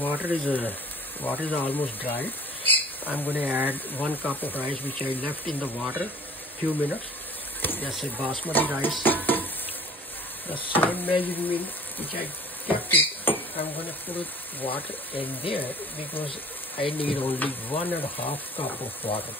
Water is almost dry. I'm going to add 1 cup of rice which I left in the water few minutes. That's a basmati rice. The same measurement which I kept it. I'm going to put water in there because I need only 1.5 cup of water,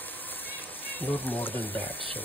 not more than that. So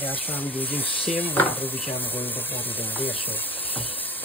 that's why I'm using same water which I'm going to put it in there, so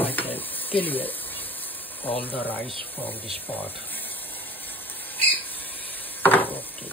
I can clear all the rice from this pot. Okay.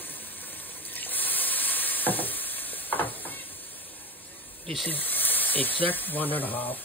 This is exact 1.5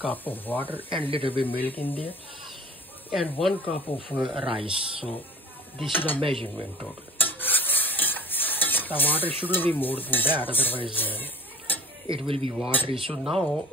cup of water and little bit milk in there and 1 cup of rice. So this is the measurement total. The water shouldn't be more than that, otherwise it will be watery. So now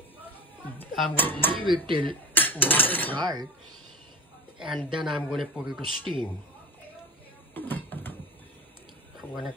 I'm going to leave it till water dry and then I'm going to put it to steam. I'm going to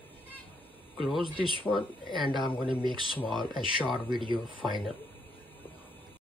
close this one and I'm going to make a short video final.